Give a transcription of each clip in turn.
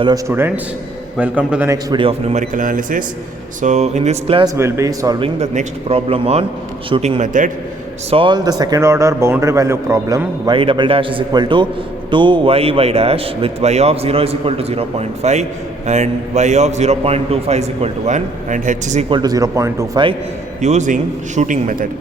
Hello students, welcome to the next video of numerical analysis. So in this class we'll be solving the next problem on shooting method. Solve the second order boundary value problem. Y double dash is equal to 2y dash with y of 0 is equal to 0.5 and y of 0.25 is equal to 1 and h is equal to 0.25 using shooting method.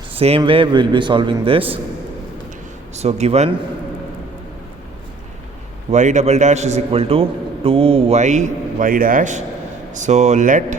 Same way we'll be solving this. So given y double dash is equal to 2y dash, so let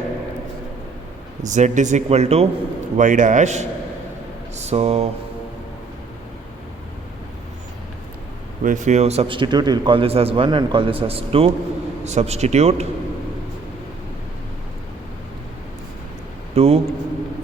z is equal to y dash. So if you substitute, you'll call this as 1 and call this as 2. Substitute 2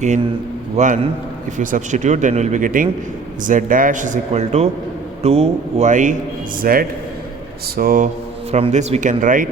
in 1. If you substitute, then we'll be getting z dash is equal to 2yz. So from this we can write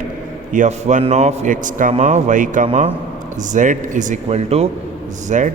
f1 of x comma y comma z is equal to z,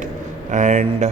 and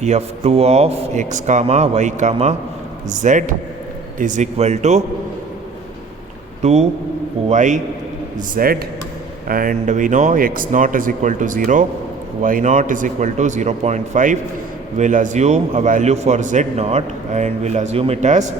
f2 of x comma y comma z is equal to 2yz, and we know x naught is equal to 0, y naught is equal to 0.5. We'll assume a value for z naught and we'll assume it as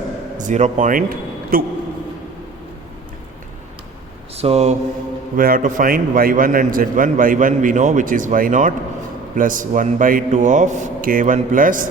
0.2. So we have to find y1 and z1. y1 we know, which is y naught plus 1 by 2 of k1 plus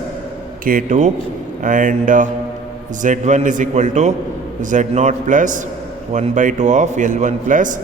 k2, and z1 is equal to z naught plus 1 by 2 of L1 plus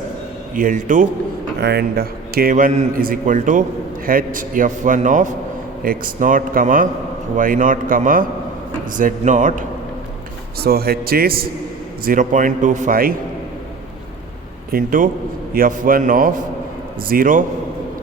L2, and k1 is equal to h f1 of x naught comma y naught comma z naught. So h is 0.25 into f1 of 0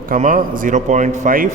comma 0.5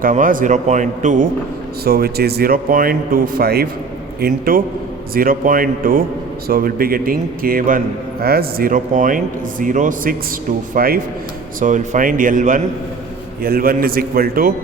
comma 0.2, so which is 0.25 into 0.2, so we'll be getting k1 as 0.0625. so we'll find L1 is equal to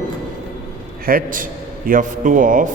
h f2 of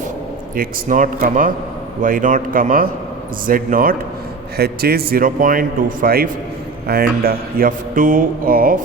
x naught comma y naught comma z naught. h is 0.25 and f2 of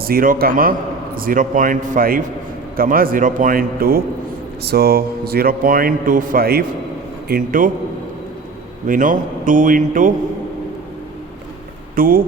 0 comma 0.5 comma 0.2, so 0.25 into, we know 2 into 2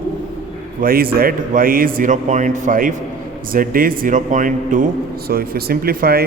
yz, y is 0.5, z is 0.2, so if you simplify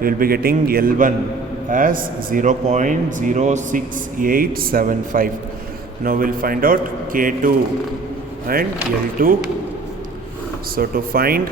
you will be getting L1 as 0.06875. Now we'll find out k2 and L2. So to find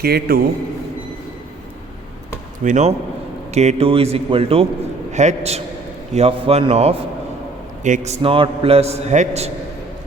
k2, we know k2 is equal to h f1 of x naught plus h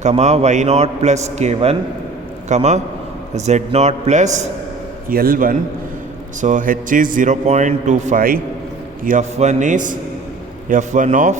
comma y naught plus k1 comma z naught plus L1. So h is 0.25, f1 is f1 of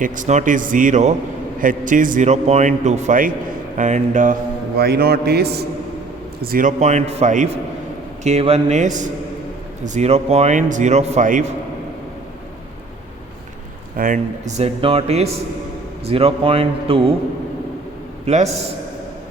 x naught is 0, h is 0.25 and y naught is 0.5, k1 is 0.05 and z naught is 0.2 plus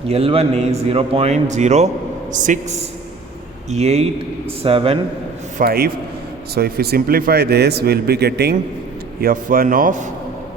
L1 is 0.06875. So if you simplify this, we'll be getting f1 of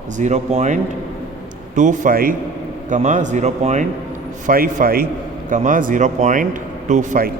0.25 comma 0.55 comma 0.25.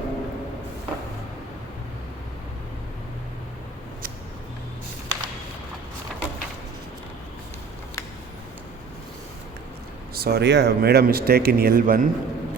Sorry, I have made a mistake in L1.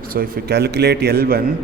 So if you calculate L1,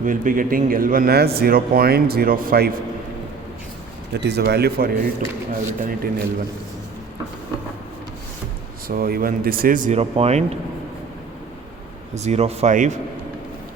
we'll be getting L1 as 0.05. That is the value for L2. I have written it in L1. So even this is 0.05.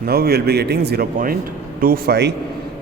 Now we will be getting 0.25.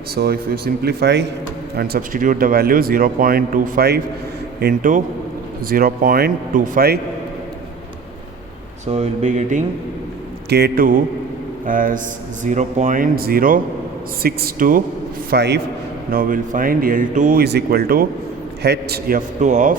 So if you simplify and substitute the value 0.25 into 0.25, so we will be getting k2 as 0.0625. Now we will find L2 is equal to h f2 of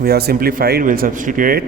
we have simplified. We'll substitute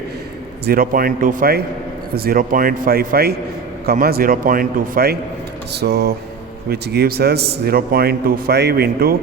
0.25, 0.55, comma 0.25. So which gives us 0.25 into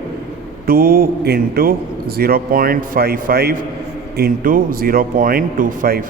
2 into 0.55 into 0.25.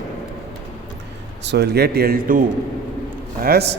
So we'll get L2 as,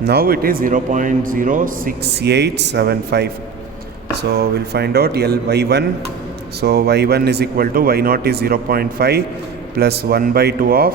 now it is 0.06875. So we'll find out y1. So y1 is equal to y0 is 0.5 plus 1 by 2 of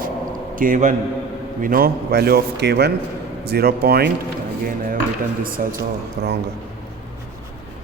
k1. We know value of k1 0. Again I have written this also wrong.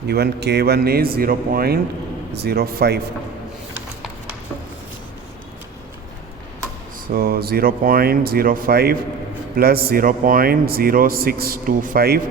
Even k1 is 0.05. So 0.05 plus 0.0625.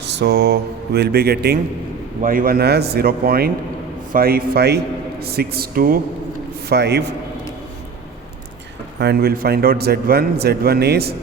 So we'll be getting y1 as 0.55625, and we'll find out z1. Z1 is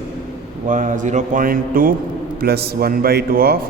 0.2 plus 1 by 2 of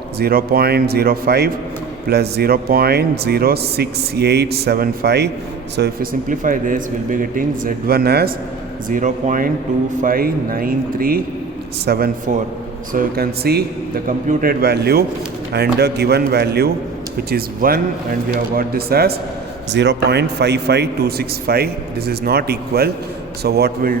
0.05 plus 0.06875. So if you simplify this, we'll be getting z1 as 0.259374. So you can see the computed value and the given value, which is 1, and we have got this as 0.55265. This is not equal. So what we'll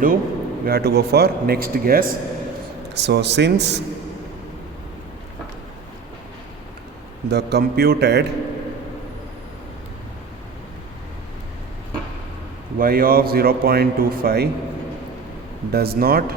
do, we have to go for next guess. So since the computed y of 0.25 does not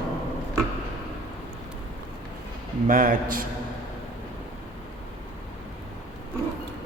match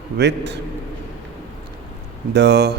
with the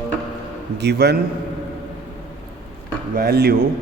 given value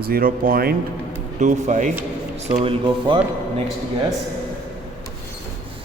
0.25, so we'll go for next guess.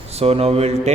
So now we had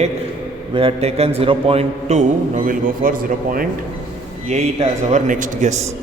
taken 0.2, now we'll go for 0.8 as our next guess.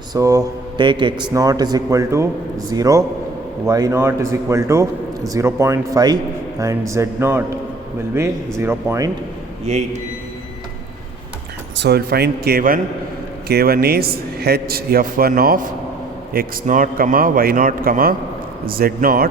So take x0 is equal to 0, y0 is equal to 0.5, and z0 will be 0.8. So we'll find k1. K1 is h f1 of x0, comma y0, comma z0.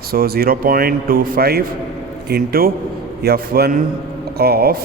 So 0.25 into f1 of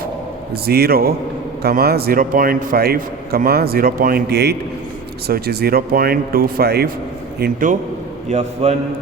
0, comma 0.5, comma 0.8. So which is 0.25 into f1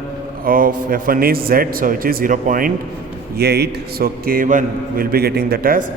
of f1 is z, so which is 0.8. So k1 will be getting that as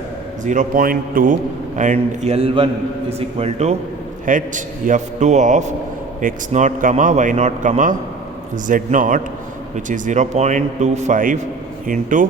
0.2, and L1 is equal to h f2 of x0, comma y0, comma z0, which is 0.25 into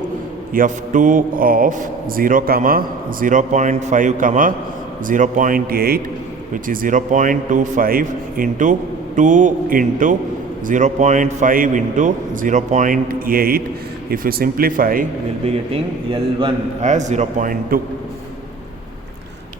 f2 of 0, comma 0.5, comma 0.8, which is 0.25 into 2 into 0.5 into 0.8. If you simplify, we'll be getting L1 as 0.2.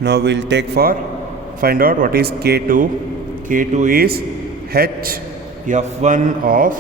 Now we'll find out what is K2. K2 is h f1 of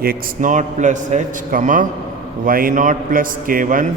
x0 plus h, comma y0 plus k1,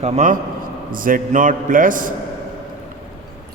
comma z0 plus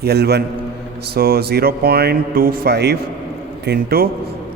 L1. So 0.25 into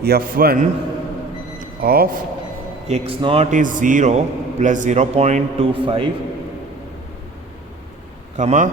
f1 of x0 is 0 plus 0.25, comma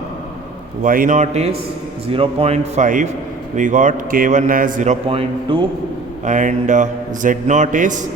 y0 is 0.5. We got k1 as 0.2 and z0 is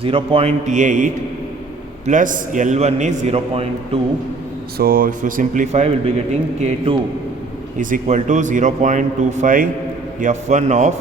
0.8 plus L1 is 0.2. So if you simplify, we'll be getting k2 is equal to 0.25 f1 of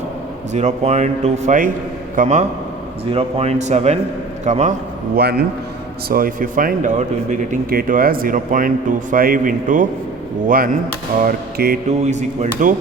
0.25, comma 0.7, comma 1. So if you find out, we'll be getting k2 as 0.25 into 1, or k2 is equal to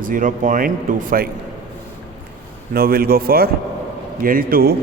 0.25. Now we'll go for L2.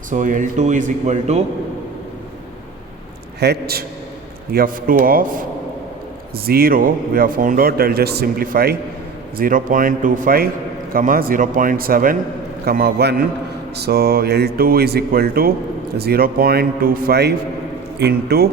So L2 is equal to h f2 of 0. We have found out. I'll just simplify. 0.25, comma 0.7, comma 1. So L2 is equal to 0.25 into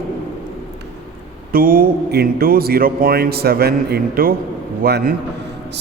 2 into 0.7 into 1.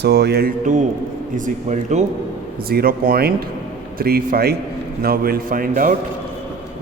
So L2 is equal to 0.35. Now we'll find out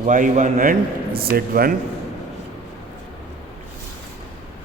Y1 and Z1.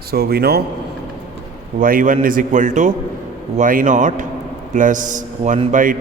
So we know Y1 is equal to Y0 plus 1 by 2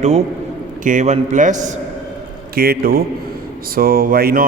K1 plus K2. So Y0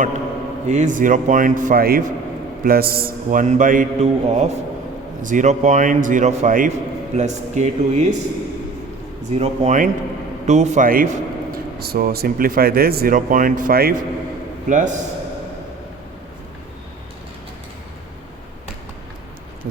is 0.5 plus 1 by 2 of 0.05 plus K2 is 0.25. So simplify this, 0.5 plus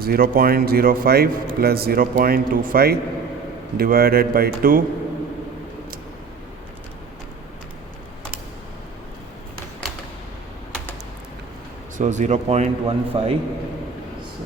0.05 plus 0.25 divided by 2. So 0.15. So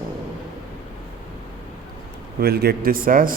we'll get this as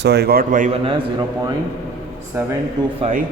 so I got Y1 as 0.725.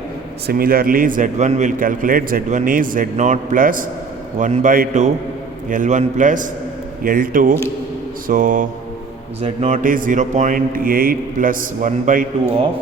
Similarly, Z1 will calculate. Z1 is Z0 plus 1 by 2 L1 plus L2. So Z0 is 0.8 plus 1 by 2 of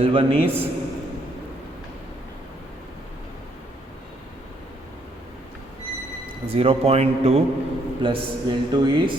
L1 is 0.2 plus L2 is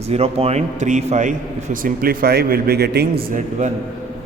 0.35. If you simplify, we'll be getting Z1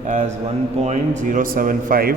as 1.075.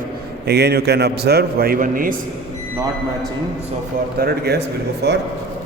Again, you can observe Y1 is not matching. So for third guess, we'll go for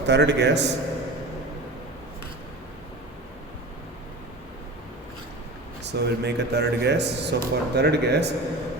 third guess. So we'll make a third guess. So for third guess,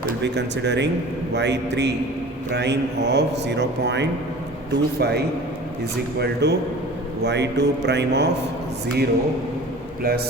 we'll be considering Y3 prime of 0.25 is equal to Y2 prime of 0 plus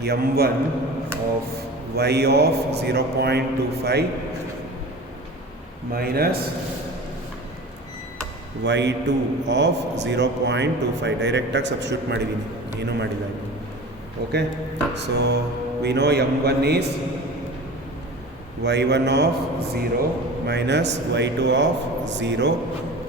M1 of Y of 0.25 minus Y2 of 0.25. Direct substitute ಮಾಡಿದೀನಿ, ಏನು ಮಾಡಿಲ್ಲ. Okay, so we know M1 is Y1 of 0 minus Y2 of 0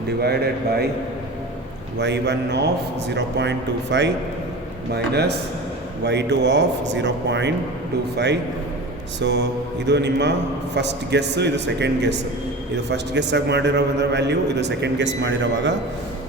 divided by Y1 of 0.25 minus Y2 of 0.25. So ಇದು ನಿಮ್ಮ first guess, ಇದು second guess. ಇದು first guess ಆಗಿ ಮಾಡಿರೋ value, ಇದು ಸೆಕೆಂಡ್ ಗೆಸ್ ಮಾಡಿರೋವಾಗ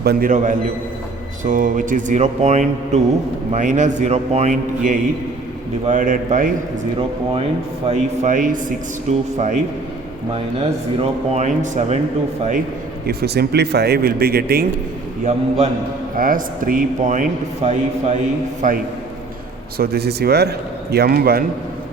ಬಂದಿರೋ value. So which is 0.2 minus 0.8 divided by 0.55625 minus 0.725. If you simplify, we'll be getting M1 as 3.555. So this is your M1.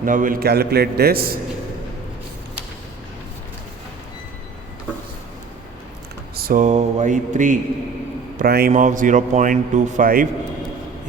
Now we'll calculate this. So Y3 prime of 0.25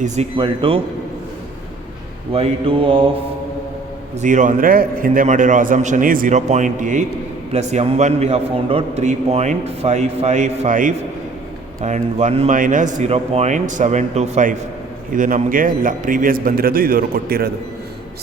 is equal to Y2 of 0 ಅಂದರೆ ಹಿಂದೆ ಮಾಡಿರೋ assumption is 0.8 plus M1 we have found out 3.555 and 1 minus 0.725. ಇದು ನಮಗೆ previous ಬಂದಿರೋದು, ಇದವರು ಕೊಟ್ಟಿರೋದು.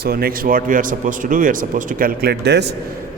So next what we are supposed to do, we are supposed to calculate this.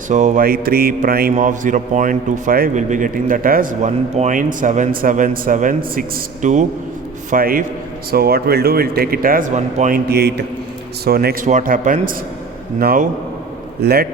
So Y3 prime of 0.25 will be getting that as 1.777625. So what we'll do, we'll take it as 1.8. So next what happens, now let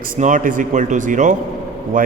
x0 is equal to 0,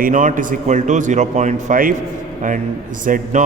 y0 is equal to 0.5 and z0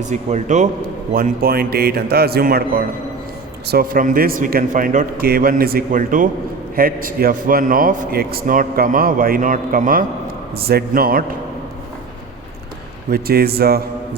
is equal to 1.8 ಅಂತ assume ಮಾಡ್ಕೊಳ್ಳೋಣ. So from this we can find out k1 is equal to h f1 of x0 comma y0 comma z0, which is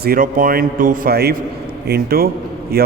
0.25 into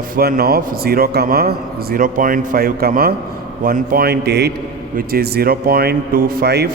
f1 of 0 comma 0.5 comma 1.8, which is 0.25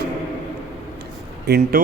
into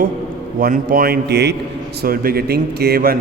1.8. So we'll be getting k1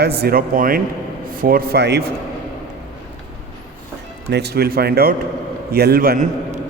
as 0.45. Next we'll find out L1.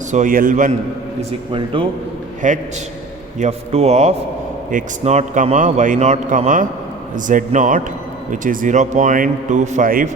So L1 is equal to h f2 of x0 comma y0 comma z0, which is 0.25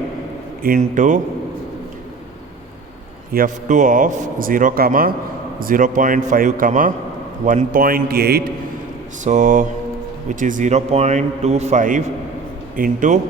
into f2 of 0 comma 0.5 comma 1.8, so which is 0.25 into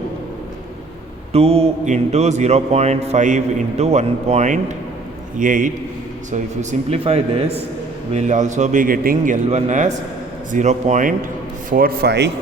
2 into 0.5 into 1.8. So if you simplify this, we'll also be getting L1 as 0.45.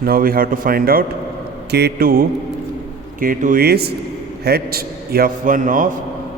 Now we have to find out K2. K2 is h f1 of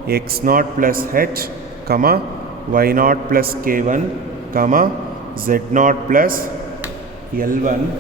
x0 plus h, comma y0 plus k1, comma z0 plus L1.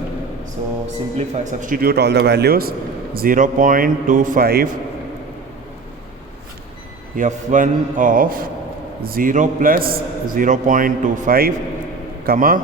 So simplify, substitute all the values. 0.25 f1 of 0 plus 0.25, comma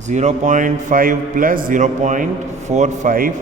0.5 plus 0.45,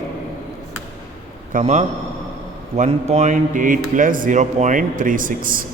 comma 1.8 plus 0.36.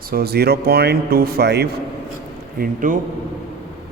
So 0.25 into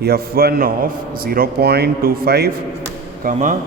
f1 of 0.25, comma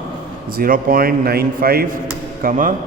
0.95, comma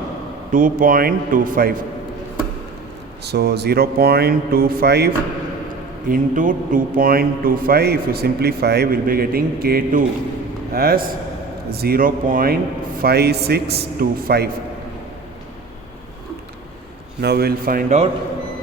2.25. So 0.25 into 2.25, if you simplify, we'll be getting K2 as 0.5625. Now we'll find out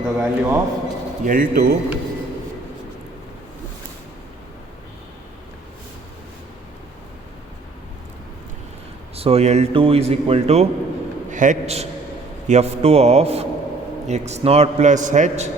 the value of L2. So L2 is equal to h f2 of x0 plus h,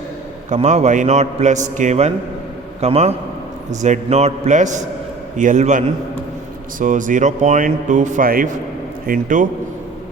comma y0 plus k1, comma z0 plus L1. So 0.25 into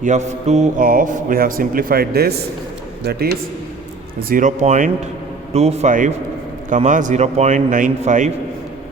f2 of, we have simplified this, that is 0.25, comma 0.95,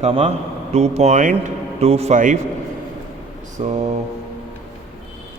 comma 2.25. So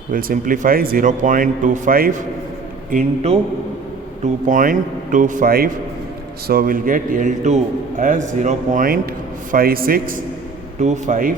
we'll simplify 0.25 into 2.25. So we'll get L2 as 0.5625.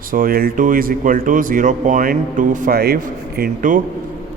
So L2 is equal to 0.25 into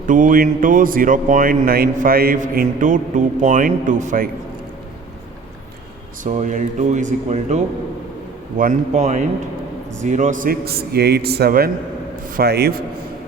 2 into 0.95 into 2.25. So L2 is equal to 1.06875.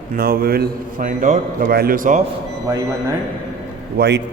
Now we will find out the values of y1 and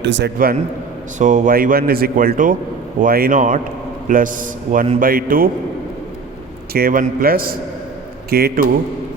z1. So y1 is equal to y0 plus 1 by 2 k1 plus k2.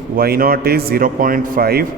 y0 is 0.5,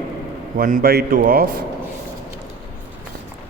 1 by 2 of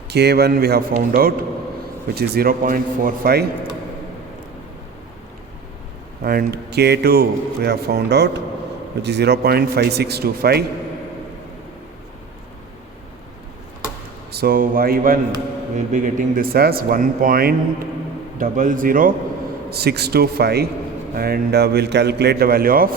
k1 we have found out, which is 0.45, and k2 we have found out, which is 0.5625. So y1 will be getting this as 1.00625, and we'll calculate the value of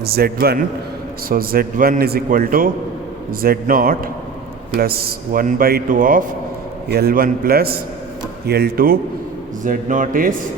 z1. So z1 is equal to z0 plus 1 by 2 of L1 plus L2. z0 is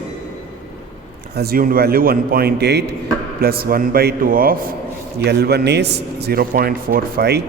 assumed value 1.8 plus 1 by 2 of L1 is 0.45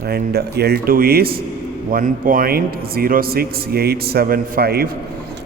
and L2 is 1.06875.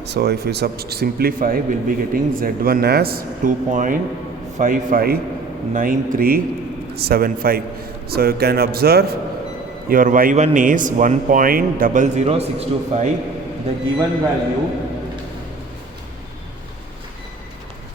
So if you simplify, we'll be getting z1 as 2.559375. So you can observe your y1 is 1.00625. The given value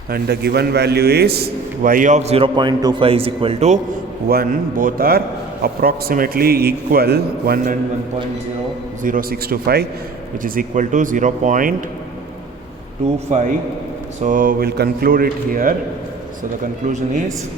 and the given value is y of 0.25 is equal to 1. Both are approximately equal, 1 and 1.00625, which is equal to 0.25. So we'll conclude it here. So the conclusion is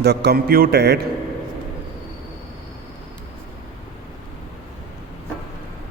the computed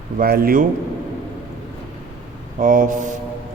value of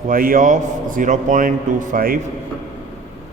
y of 0.25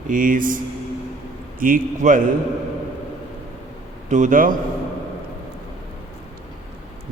is equal to the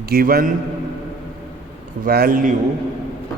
given value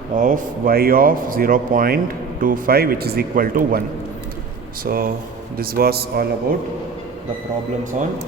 of y of 0.25, which is equal to 1. So this was all about the problems on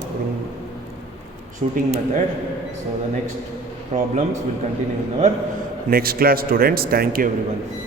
shooting method. So the next problems will continue in our next class, students. Thank you everyone.